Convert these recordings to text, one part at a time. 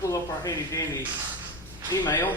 pull up our handy dandy email.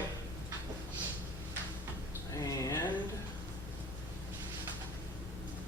And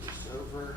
just over.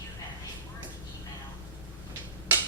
You have a work email.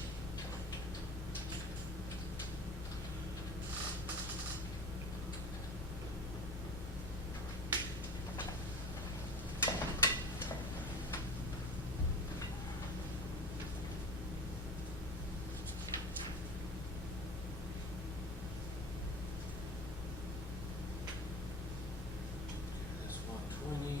That's 120.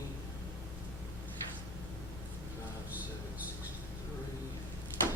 5763.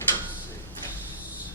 56.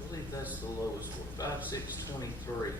I believe that's the lowest one. 5623.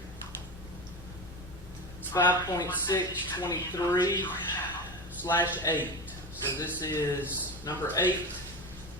It's 5.623/8. So this is number 8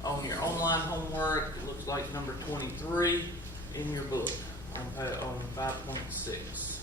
on your online homework. It looks like number 23 in your book on 5.6.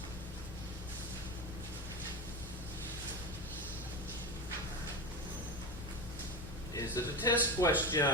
Is it a test question?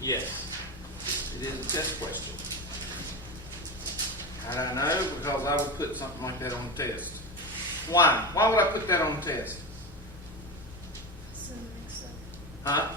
Yes, it is a test question. How do I know? Because I would put something like that on the test. Why? Why would I put that on the test? So mix up, Huh?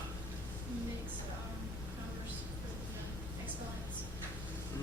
numbers with exponents.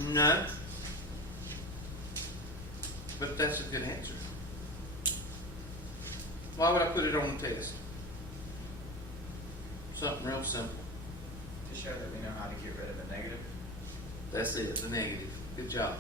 No. But that's a good answer. Why would I put it on the test? Something real simple. To show that we know how to get rid of a negative. That's it, the negative. Good job.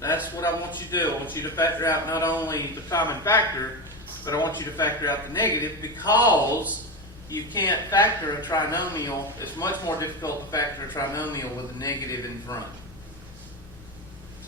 That's what I want you to do. I want you to factor out not only the common factor, but I want you to factor out the negative, because you can't factor a trinomial. It's much more difficult to factor a trinomial with a negative in front.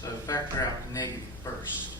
So factor out the negative first.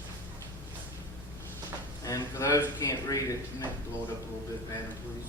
And for those who can't read it, you have to blow it up a little bit, Banner, please.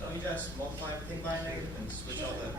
Don't you just multiply everything by a negative and switch all the...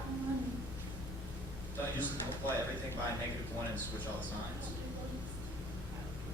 Don't you just multiply everything by a -1 and switch all the signs?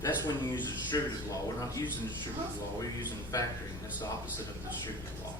That's when you use the distributive law. We're not using the distributive law. We're using factoring. That's the opposite of the distributive law.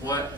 What?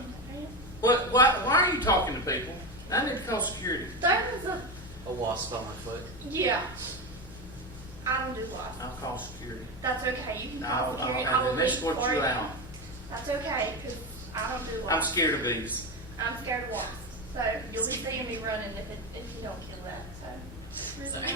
Why are you talking to people? I need to call security. That was A wasp on my foot. yeah. I don't do lots. I'll call security. That's okay. You can call I'll security. I have will them leave escort for you you. out. That's okay, because I don't do I'm lots. scared of bees. I'm scared of wasps. So you'll be seeing me running if you don't kill that. So. Sorry.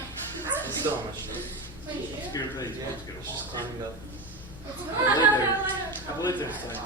It's still on my shoe. I'm scared of bees. Yeah, I'm scared of it's just wasps. climbing up. I believe they're the same thing.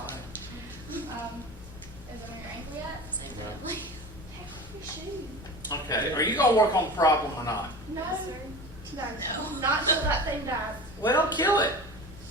Is it on your ankle yet? No. Take off your shoe. Okay. Are you going to work on the problem or not? No. No. Not until that thing dies. Well, kill it.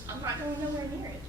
I'm not going nowhere near it.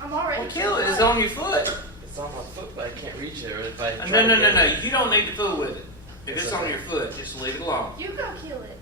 I'm already. Well, kill it. It's on your foot. It's on my foot, but I can't reach it. Or if I try No. to get it- You don't need to fool with it. If it's on your foot, just leave it alone. You go kill it.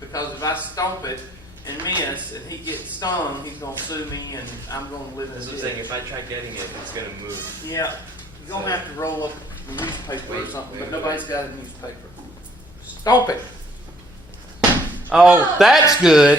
Because if I stomp it and miss and he gets stung, he's going to sue me and I'm going to live in That's what I'm this. saying. If I try getting it, it's gonna move. Yeah. You're going to have to roll up a newspaper or something, but nobody's got a newspaper. Stomp it. Oh, that's good.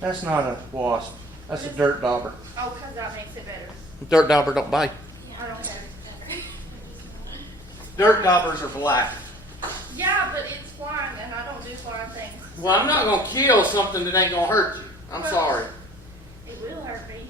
That's not a wasp. That's a dirt dauber. Oh, because that makes it better. Dirt dauber don't bite. I don't care. Dirt daubers are black. Yeah, but it's flying, and I don't do flying things. Well, I'm not going to kill something that ain't going to hurt you. I'm sorry. It will hurt me.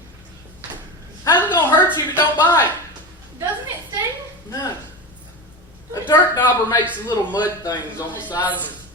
How's it going to hurt you if it don't bite? Doesn't it sting? No. A dirt dauber makes the little mud things on the sides.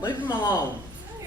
Leave them alone. No.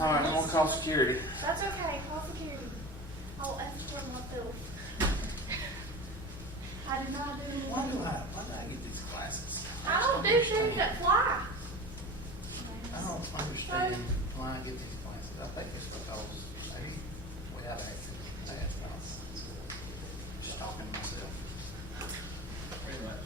All right, I'm going to call security. That's okay. Call security. I'll escort myself. I do not do anything. Why do I get these glasses? I don't do things that fly. I don't understand why I get these glasses. I think it's because maybe without acting, just talking to myself. Pretty much.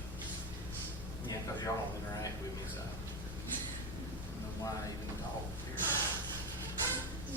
Yeah, because y'all don't interact with me, so I don't know why I even called here.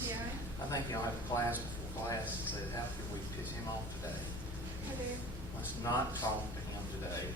Yeah. I think y'all have a class before class and said, how could we piss him off today? I do. Let's not talk to him today.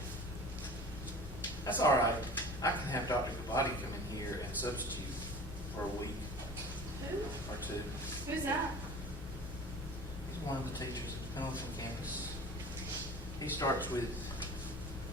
That's all right. I can have Dr. Kabati come in here and substitute for a week. Who? or two. Who's that? He's one of the teachers at Pendleton campus. He starts with,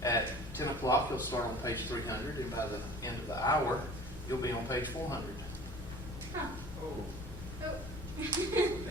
at 10 o'clock, he'll start on page 300, and by the end of the hour, you'll be on page 400. Huh. Oh, Oh. thank you.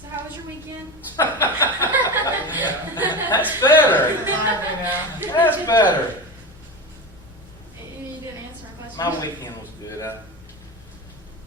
So how was your weekend? That's better. That's better. You didn't answer my question. My weekend was good. I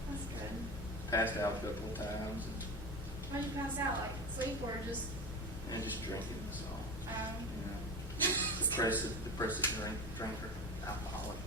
That's good. passed out a couple of times Why'd you pass out? Like sleep or just? and just drinking. So, you know, depressive drinker, alcoholic.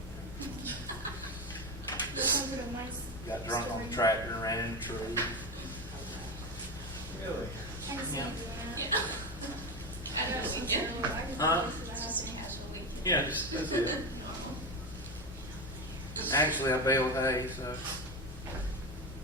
This sounds like a nice. Got drunk on story. the tractor and ran into a tree. Really? I can see Yeah. you doing that. I know it's weekend. I can Huh? do this because I have to have the weekend. Yeah, that's it. Actually, I baled hay, so.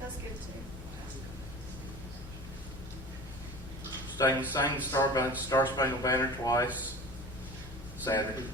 That's good too. Sang the Star Spangled Banner twice Saturday.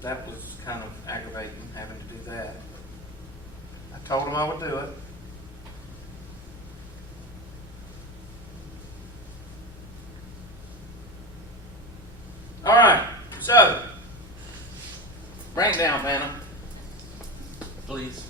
That was kind of aggravating having to do that. I told him I would do it. All right, so bring it down, Vanna, please.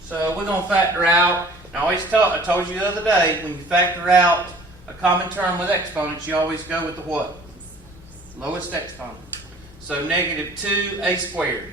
So we're going to factor out, and I told you the other day, when you factor out a common term with exponents, you always go with the what? Lowest exponent. So negative 2a squared.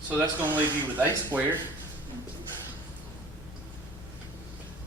So that's going to leave you with a squared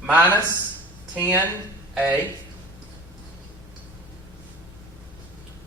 minus 10a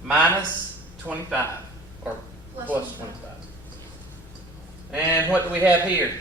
minus 25, or plus 25. And what do we have here?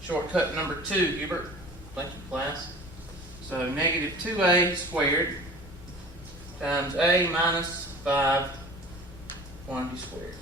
Shortcut number 2, Hubert. Thank you, class. So negative 2a squared times a minus 5 quantity squared.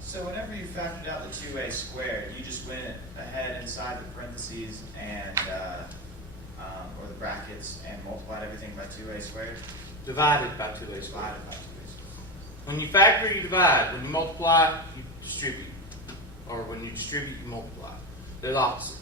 So whenever you factored out the 2a squared, you just went ahead inside the parentheses and, or the brackets and multiplied everything by 2a squared? Divided by 2a squared. Divided by 2a squared. When you factor, you divide. When you multiply, you distribute. Or when you distribute, you multiply. They're the opposites.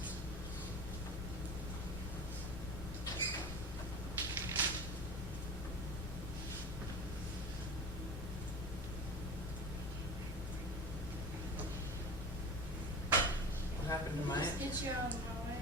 What happened to my aunt? Get you on my way.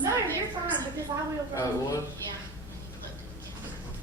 No, you're fine because I will. Oh, it was? Yeah.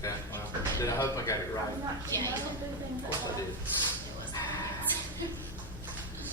Okay, well, then I hope I got it right. I'm not kidding. I don't do things Of that course I way. did. It was.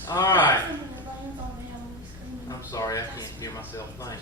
All right. Someone that lands on me, I'm always screaming. I'm sorry, I can't hear myself think.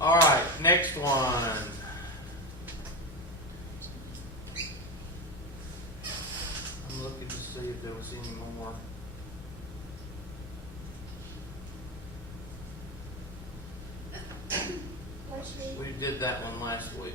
All right, next one. I'm looking to see if there was any more. Bless you. We did that one last time. We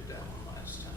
did that one last time.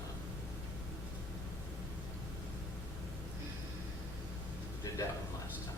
We did that one last time.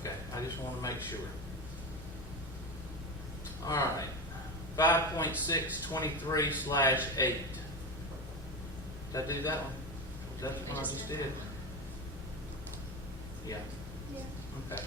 Okay, I just want to make sure. All right, 5.623/8. Did I do that one? Was that the one I just did? Yeah. Yeah. Okay.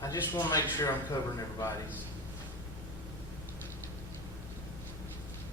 I just want to make sure I'm covering everybody's.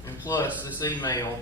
And plus, this email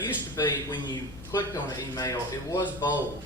used to be when you clicked on the email, it was bold.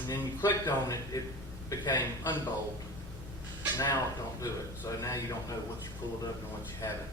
And then you clicked on it, it became unbold. Now it don't do it. So now you don't know what you pulled up and what you haven't.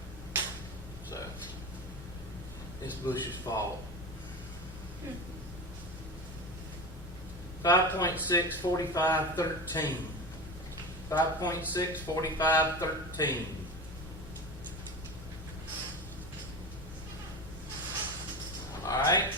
So, it's Bush's fault. 5.64513. 5.64513. All right.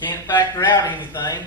Can't factor out anything.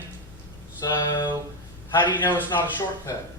So, how do you know it's not a shortcut?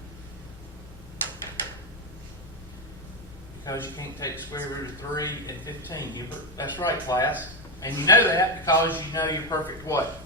because you can't take square root of 3 and 15, Hubert. That's right, class. And you know that because you know your perfect what?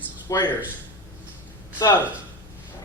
Squares. So,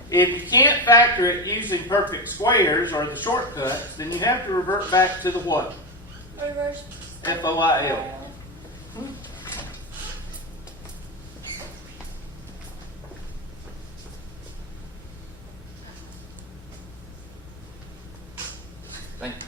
if you can't factor it using perfect squares or the shortcuts, then you have to revert back to the what? Reverse. FOIL. Thank you.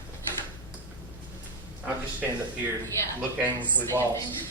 I'll just stand up here and Yeah. look aimlessly Standing. lost.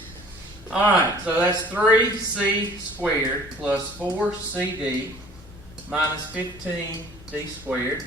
Alright, so that's 3c squared plus 4cd minus 15d squared.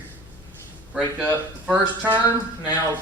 Break up the first term. Now,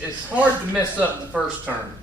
it's hard to mess up the first term.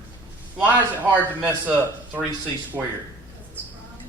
Why is it hard to mess up 3c squared?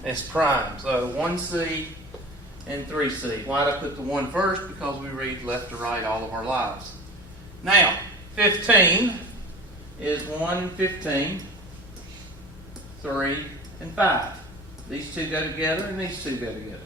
It's prime. So 1c and 3c. Why did I put the 1 first? Because we read left to right all of our lives. Now, 15 is 1 and 15, 3 and 5. These two go together and these two go together.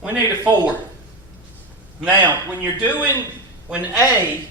We need a 4. Now, when A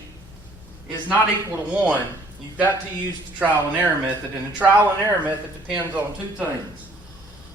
is not equal to 1, you've got to use the trial and error method. And the trial and error method depends on 2 things.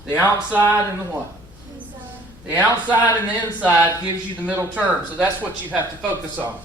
The outside and the what? Inside. The outside and the inside gives you the middle term. So that's what you have to focus on.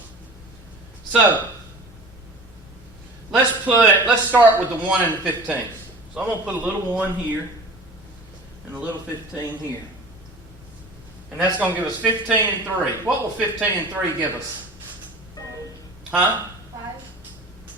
So, let's start with the 1 and the 15. So I'm going to put a little 1 here and a little 15 here. And that's going to give us 15 and 3. What will 15 and 3 give us? 5. Huh? 5.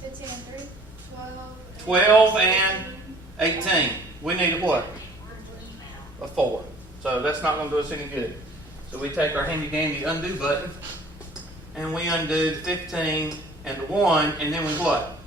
15 and 3. 12. 12 and 18. We need a what? A 4. So that's not going to do us any good. So we take our handy dandy undo button and we undo the 15 and the 1, and then we what?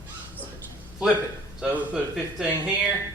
Flip it. So we put a 15 here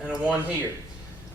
and a 1 here.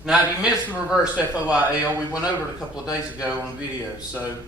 Now, if you missed the reverse FOIL, we went over it a couple of days ago on the videos, so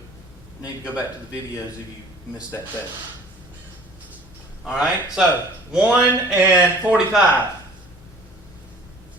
you need to go back to the videos if you missed that day. Alright, so 1 and 45.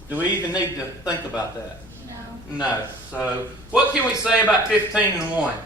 Do we even need to think about that? No. No. So, what can we say about 15 and 1?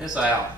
It's out.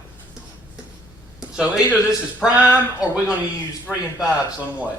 So either this is prime or we're going to use 3 and 5 some way.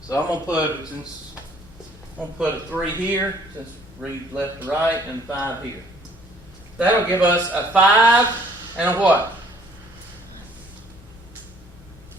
So I'm going to put a 3 here, since read left to right, and 5 here. That'll give us a 5 and a what?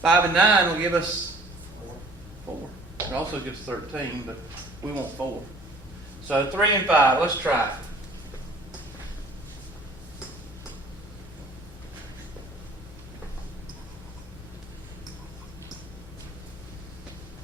5 and 9 will give us 4. It also gives 13, but we want 4. So 3 and 5, let's try it.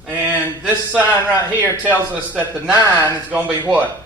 And this sign right here tells us that the 9 is going to be what?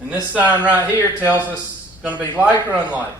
And this sign right here tells us it's going to be like or unlike.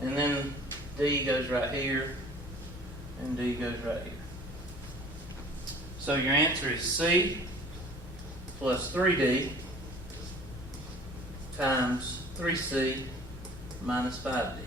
And then D goes right here, and D goes right here. So your answer is C plus 3D times 3C minus 5D.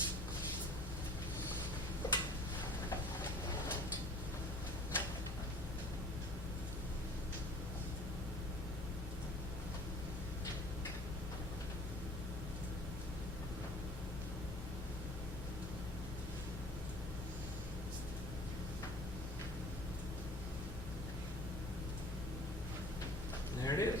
There it is.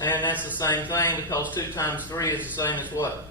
And that's the same thing because 2 times 3 is the same as what?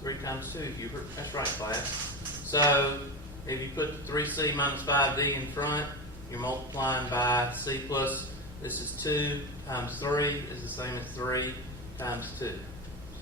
3 times 2, Hubert. That's right, class. So, if you put 3C minus 5D in front, you're multiplying by C plus, this is 2 times 3 is the same as 3 times 2.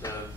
So,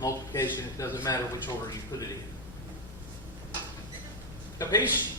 multiplication, it doesn't matter which order you put it in. Capiche?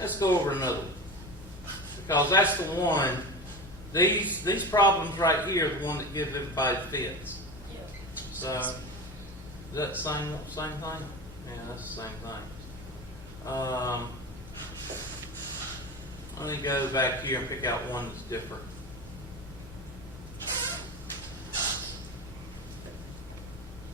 Let's go over another one. Because that's the one, these problems right here are the one that give everybody fits. So, is that the same thing? Yeah, that's the same thing. Let me go back here and pick out one that's different.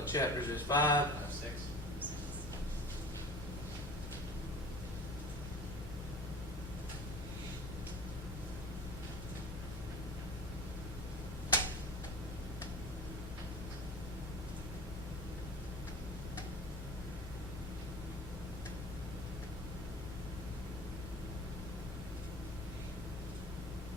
What chapter is this? 5? 6.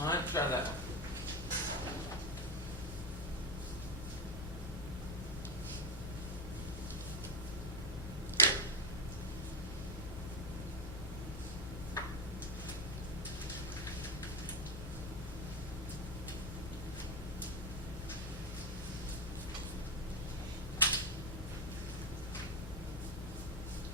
All right, try that one.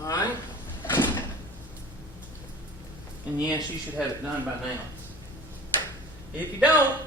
All right. And yes, you should have it done by now. If you don't,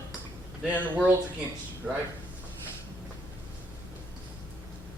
then the world's against you, right?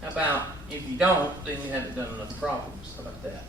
How about if you don't, then you haven't done enough problems? How about that?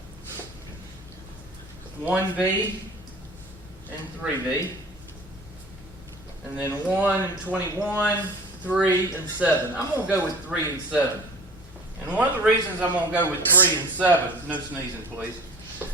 1V and 3V. And then 1 and 21, 3 and 7. I'm going to go with 3 and 7. And one of the reasons I'm going to go with 3 and 7, no sneezing please,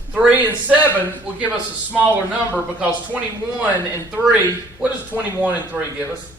3 and 7 will give us a smaller number because 21 and 3, what does 21 and 3 give us?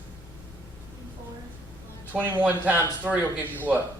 21 times 3 will give you what?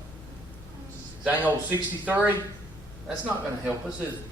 Dang old 63? That's not going to help us, is it?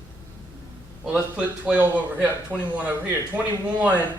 Well, let's put 12 over here, 21 over here. 21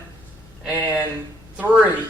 and 3,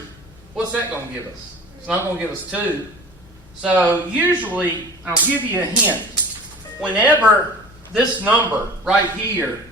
what's that going to give us? It's not going to give us 2. So usually, I'll give you a hint. Whenever this number right here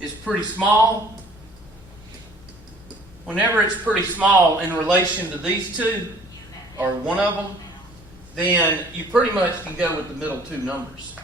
is pretty small, whenever it's pretty small in relation to these two, or one of them, then you pretty much can go with the middle two numbers.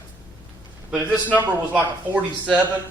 But if this number was like a 47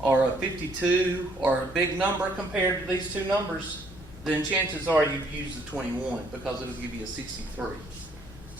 or a 52 or a big number compared to these two numbers, then chances are you'd use the 21 because it'll give you a 63.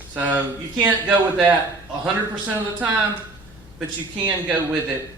So you can't go with that 100% of the time, but you can go with it,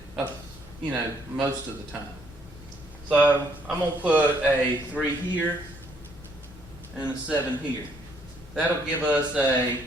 most of the time. So I'm going to put a 3 here and a 7 here. That'll give us a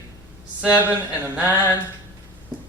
7 and a 9.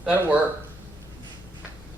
That'll work.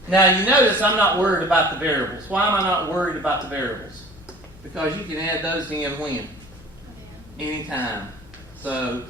Now you notice I'm not worried about the variables. Why am I not worried about the variables? Because you can add those in when? Anytime. So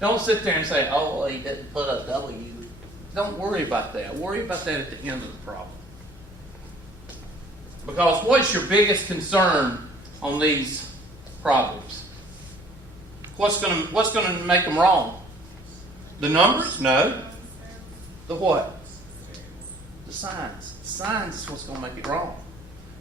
don't sit there and say, oh, well, he didn't put a W. Don't worry about that. Worry about that at the end of the problem. Because what's your biggest concern on these problems? What's going to make them wrong? The numbers? No. The what? The signs. The signs is what's going to make it wrong.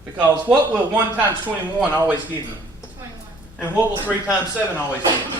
Because what will 1 times 21 always give you? 21. And what will 3 times 7 always give you?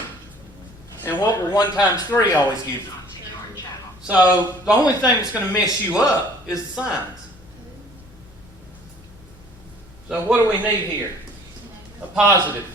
And what will 1 times 3 always give you? So the only thing that's going to mess you up is the signs. So what do we need here? A positive.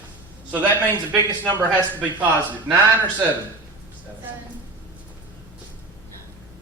So that means the biggest number has to be positive. 9 or 7? 7.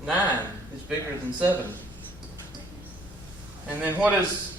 9 is bigger than 7. And then what is...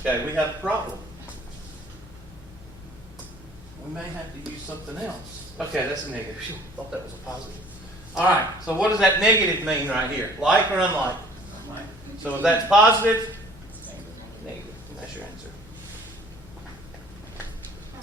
Okay, we have a problem. We may have to use something else. Okay, that's a negative. Phew, thought that was a positive. All right, so what does that negative mean right here? Like or unlike? Unlike. So if that's positive, negative. That's your answer.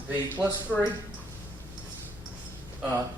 B plus 3.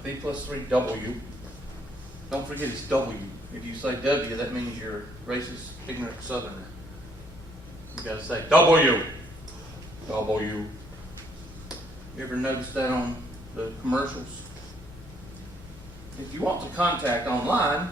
B plus 3, W. Don't forget it's W. If you say W, that means you're a racist, ignorant Southerner. You gotta say W. W. You ever notice that on the commercials? If you want to contact online,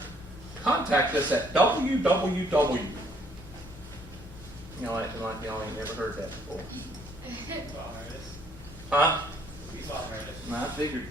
contact us at www. Y'all acting like y'all ain't never heard that before. Well, Meredith. Huh? We thought Meredith. No, I figured.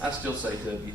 I still say W.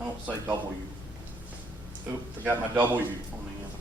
I don't say W. Oop, forgot my W on the end.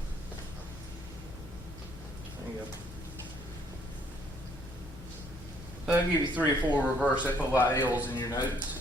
There you go. So I'll give you 3 or 4 reverse FOILs in your notes.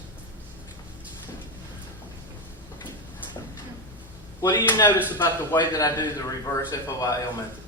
What do you notice about the way that I do the reverse FOIL method?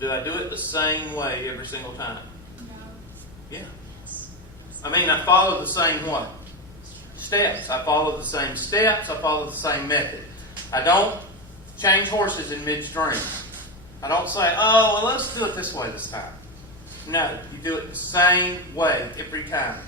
Do I do it the same way every single time? No. Yeah. I mean, I follow the same what? Steps. I follow the same steps. I follow the same method. I don't change horses in midstream. I don't say, oh, well, let's do it this way this time. No, you do it the same way every time.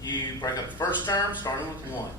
You break up the first term, starting with 1.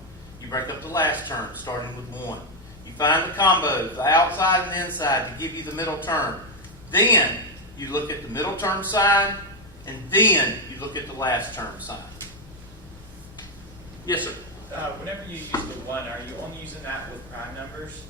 You break up the last term, starting with 1. You find the combos, the outside and the inside, to give you the middle term. Then you look at the middle term side, and then you look at the last term side. Yes, sir. Whenever you use the 1, are you only using that with prime numbers?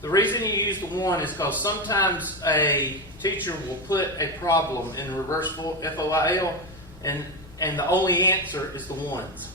The reason you use the 1 is because sometimes a teacher will put a problem in reverse FOIL, and the only answer is the 1s.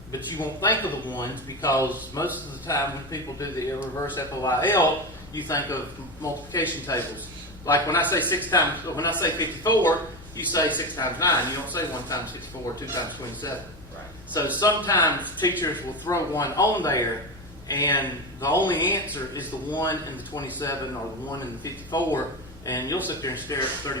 But you won't think of the 1s because most of the time when people do the reverse FOIL, you think of multiplication tables. Like when I say 54, you say 6 times 9. You don't say 1 times 64, 2 times 27. Right. So sometimes teachers will throw 1 on there, and the only answer is the 1 and the 27 or the 1 and the 54, and you'll sit there and stare at 30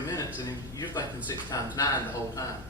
minutes, and you're thinking 6 times 9 the whole time.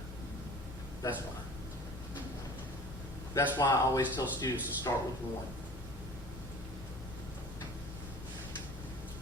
That's why. That's why I always tell students to start with 1.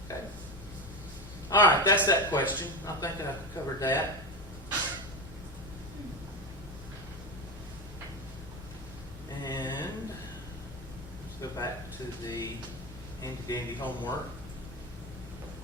Okay. All right, that's that question. I think I covered that. And let's go back to the handy-dandy homework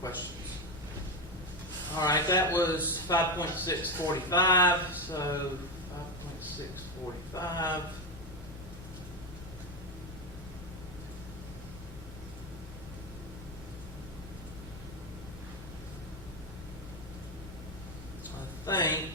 questions. All right, that was 5.645. So 5.645. I think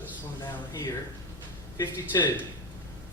this one down here, 52.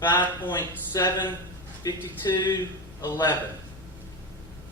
5.7, 52, 11.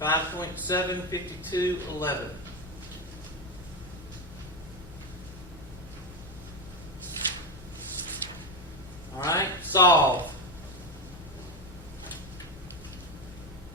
5.7, 52, 11. All right, solve.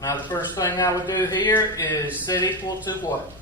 Now the first thing I would do here is set equal to what?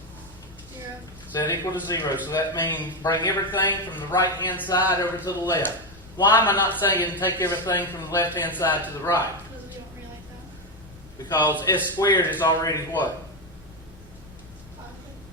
0. Set equal to 0. So that means bring everything from the right-hand side over to the left. Why am I not saying take everything from the left-hand side to the right? Because we don't really like that. Because s squared is already what?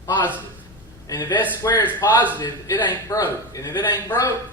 Positive. And if s squared is positive, it ain't broke. And if it ain't broke,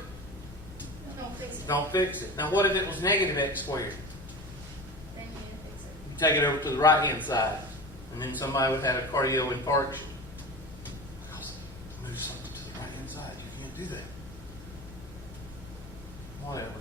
Don't fix it. don't fix it. Now what if it was negative x squared? Then you need to fix it. You take it over to the right-hand side. And then somebody would have a cardio infarction. Because move something to the right-hand side. You can't do that. Whatever.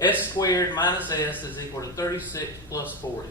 S squared minus s is equal to 36 plus 4s.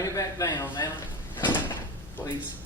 Bring it back down, Anna. Please.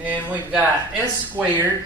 And we've got s squared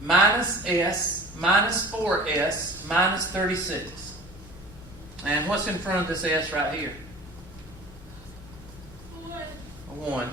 minus s minus 4s minus 36. And what's in front of this s right here? A 1.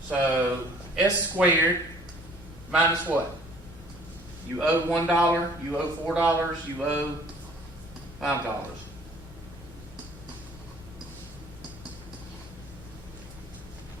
So s squared minus what? You owe $1, you owe $4, you owe $5.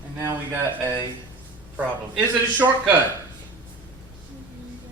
And now we got a problem. Is it a shortcut?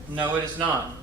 No, it is not.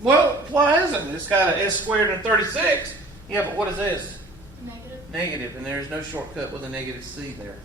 Well, why isn't it? It's got a s squared and 36. Yeah, but what is this? Negative. Negative, and there's no shortcut with a negative c there.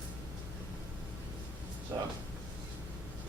So,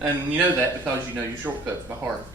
and you know that because you know your shortcuts by heart.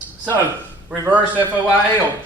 So, reverse FOIL.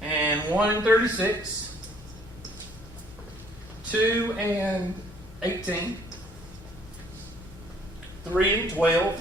And 1 and 36. 2 and 18. 3 and 12.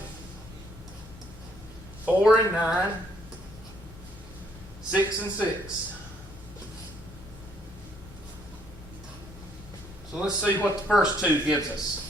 4 and 9. 6 and 6. So let's see what the first two gives us.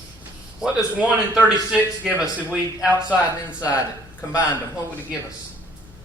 What does 1 and 36 give us if we outside and inside it combined them? What would it give us?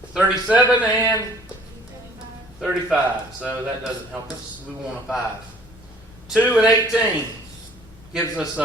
37 and 35. So that doesn't help us. We want a 5. 2 and 18 gives us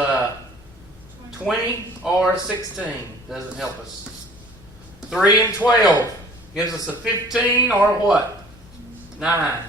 20 or 16. Doesn't help us. 3 and 12 gives us a 15 or what? 9.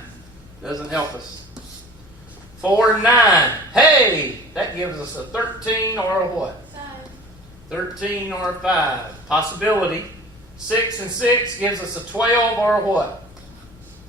Doesn't help us. 4 and 9. Hey! That gives us a 13 or a what? 5. 13 or a 5. Possibility. 6 and 6 gives us a 12 or a what?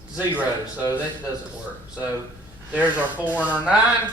0. So that doesn't work. So there's our 4 and our 9.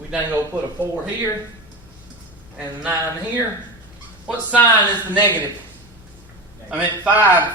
We then go put a 4 here and a 9 here. What sign is the negative? I mean 5.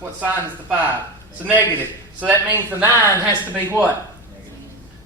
What sign is the 5? It's a negative. So that means the 9 has to be what? Negative.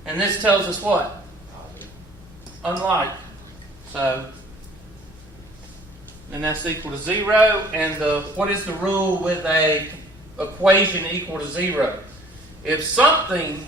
And this tells us what? Unlike. So, and that's equal to 0. And what is the rule with a equation equal to 0? If something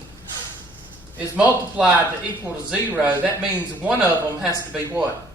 is multiplied to equal to 0, that means one of them has to be what?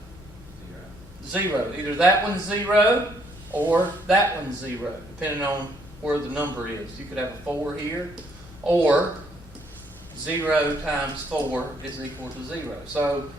0. Either that one's 0 or that one's 0, depending on where the number is. You could have a 4 here, or 0 times 4 is equal to 0. So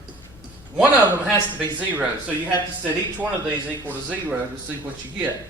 one of them has to be 0. So you have to set each one of these equal to 0 to see what you get.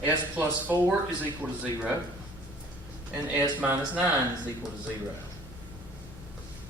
S plus 4 is equal to 0. And S minus 9 is equal to 0.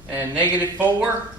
And negative 4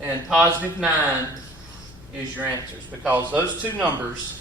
and positive 9 is your answers, because those two numbers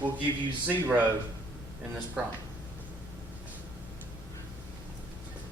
will give you 0 in this problem.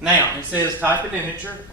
Now, it says type an integer.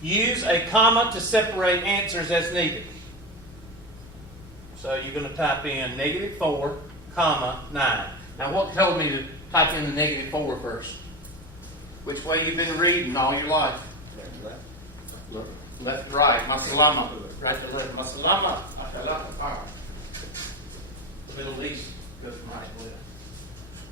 Use a comma to separate answers as needed. So you're going to type in negative 4, comma, 9. Now, what told me to type in the negative 4 first? Which way you've been reading all your life? Left to right. Masalama. Right to left. Masalama. All right. Middle East goes from right to left.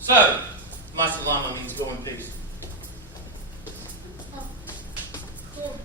So, Masalama means go in peace. Oh, cool.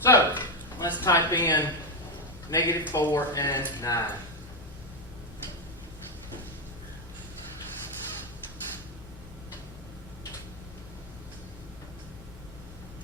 So, let's type in negative 4 and 9.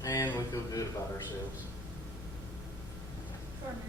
And we feel good about ourselves. For a minute.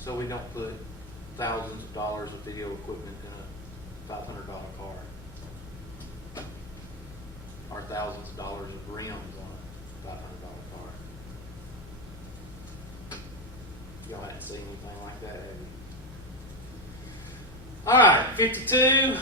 So we don't put thousands of dollars of video equipment in a $500 car. Or thousands of dollars of rims on a $500 car. Y'all haven't seen anything like that, have you? Alright, 52,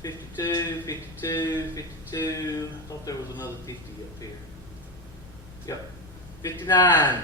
52, 52, 52. I thought there was another 50 up here. Yep. 59.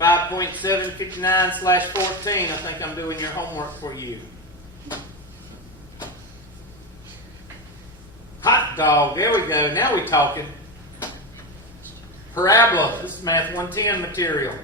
5.7, 59/14. I think I'm doing your homework for you. Hot dog. There we go. Now we're talking. Parabola. This is Math 110 material.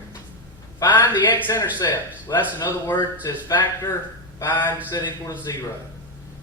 Find the x-intercepts. Well, that's another word that says factor, find, set equal to 0.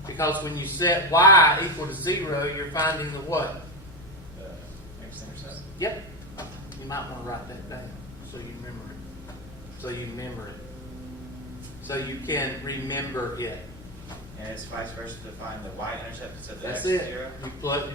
Because when you set y equal to 0, you're finding the what? The x-intercept. Yep. You might want to write that down so you remember it. So you remember it. So you can remember it. And it's vice versa to find the y-intercept instead of the That's x it. 0. You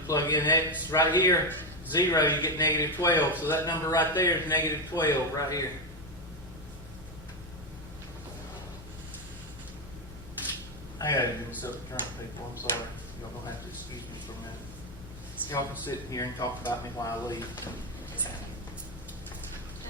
plug in x right here, 0, you get negative 12. So that number right there is negative 12 right here. I gotta give myself a drink, people. I'm sorry. Y'all gonna have to excuse me for a minute. Y'all can sit in here and talk about me while I leave. Did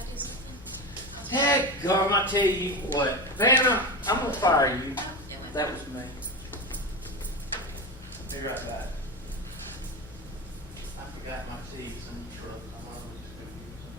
I do something? Heck, gum, I tell you what. Vanna, I'm gonna fire you. Oh, it went. That was me. Be right back. I forgot my keys in the truck. I'm always gonna use them.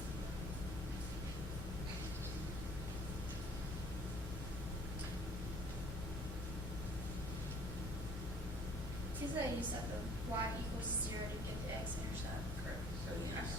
He said you set the y equals 0 to get the x-intercept. Correct. So you Yeah. use